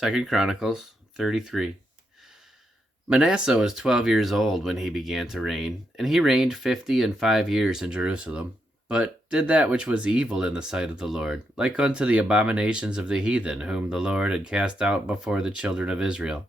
2 Chronicles 33. Manasseh was 12 years old when he began to reign, and he reigned 50 and 5 years in Jerusalem, but did that which was evil in the sight of the Lord, like unto the abominations of the heathen, whom the Lord had cast out before the children of Israel.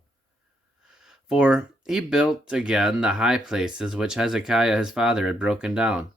For he built again the high places which Hezekiah his father had broken down,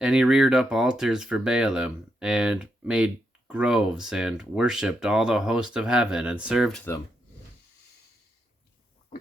and he reared up altars for Baalim, and made groves, and worshipped all the host of heaven, and served them.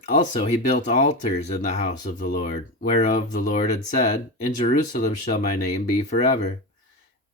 Also he built altars in the house of the Lord, whereof the Lord had said, In Jerusalem shall my name be forever.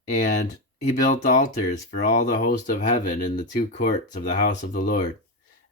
And he built altars for all the host of heaven in the two courts of the house of the Lord.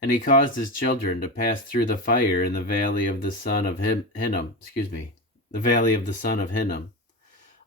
And he caused his children to pass through the fire in the valley of the son of Hinnom. The valley of the son of Hinnom.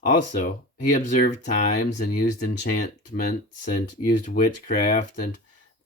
Also, he observed times and used enchantments and used witchcraft and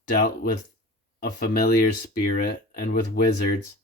dealt with a familiar spirit and with wizards.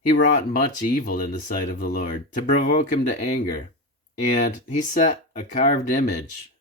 He wrought much evil in the sight of the Lord to provoke him to anger. And he set a carved image,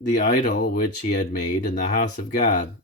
the idol which he had made in the house of God,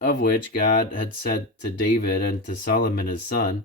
of which God had said to David and to Solomon his son,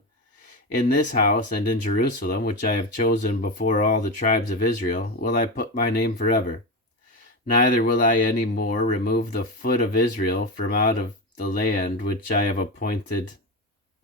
In this house and in Jerusalem, which I have chosen before all the tribes of Israel, will I put my name forever. Neither will I any more remove the foot of Israel from out of the land which I have appointed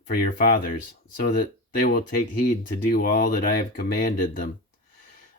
for your fathers, so that they will take heed to do all that I have commanded them,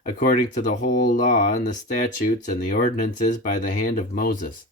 according to the whole law and the statutes and the ordinances by the hand of Moses.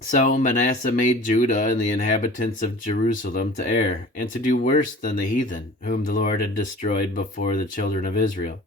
So Manasseh made Judah and the inhabitants of Jerusalem to err, and to do worse than the heathen, whom the Lord had destroyed before the children of Israel.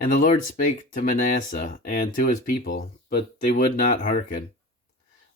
And the Lord spake to Manasseh and to his people, but they would not hearken.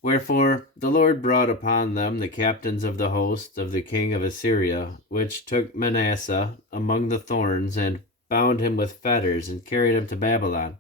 Wherefore the Lord brought upon them the captains of the host of the king of Assyria, which took Manasseh among the thorns, and bound him with fetters, and carried him to Babylon.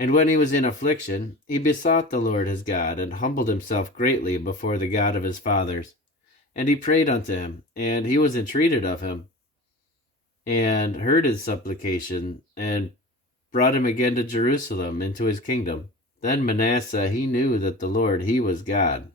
And when he was in affliction, he besought the Lord his God, and humbled himself greatly before the God of his fathers. And he prayed unto him, and he was entreated of him, and heard his supplication, and brought him again to Jerusalem into his kingdom. Then Manasseh, he knew that the Lord, he was God.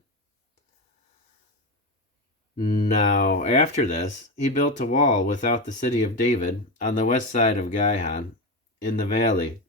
Now, after this, he built a wall without the city of David, on the west side of Gihon, in the valley,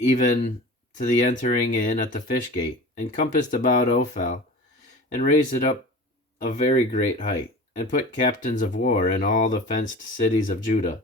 even to the entering in at the fish gate, and compassed about Ophel, and raised it up a very great height, and put captains of war in all the fenced cities of Judah.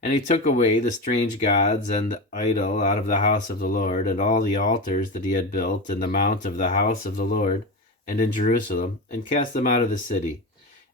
And he took away the strange gods and the idol out of the house of the Lord, and all the altars that he had built in the mount of the house of the Lord, and in Jerusalem, and cast them out of the city.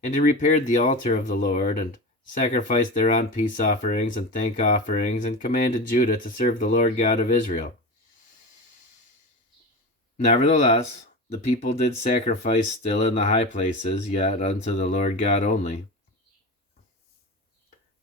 And he repaired the altar of the Lord, and sacrificed thereon peace offerings and thank offerings, and commanded Judah to serve the Lord God of Israel. Nevertheless, the people did sacrifice still in the high places, yet unto the Lord God only.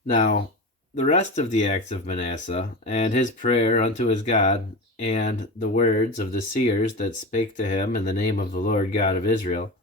Now, the rest of the acts of Manasseh, and his prayer unto his God, and the words of the seers that spake to him in the name of the Lord God of Israel,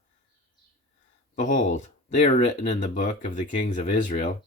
behold, they are written in the book of the kings of Israel.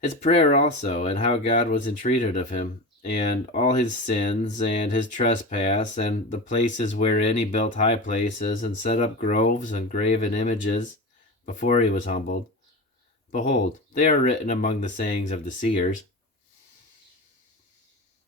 His prayer also, and how God was entreated of him, and all his sins, and his trespass, and the places wherein he built high places, and set up groves and graven images before he was humbled. Behold, they are written among the sayings of the seers.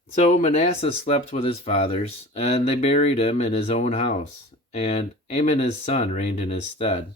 So Manasseh slept with his fathers, and they buried him in his own house, and Amon his son reigned in his stead.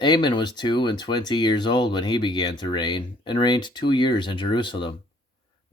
Amon was 22 years old when he began to reign, and reigned 2 years in Jerusalem.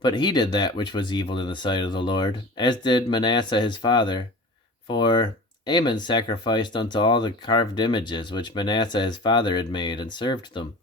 But he did that which was evil in the sight of the Lord, as did Manasseh his father. For Amon sacrificed unto all the carved images which Manasseh his father had made, and served them,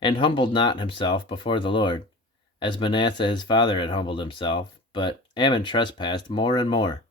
and humbled not himself before the Lord, as Manasseh his father had humbled himself, but Amon trespassed more and more.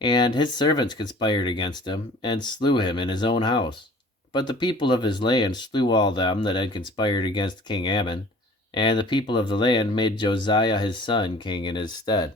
And his servants conspired against him, and slew him in his own house. But the people of his land slew all them that had conspired against King Amon, and the people of the land made Josiah his son king in his stead.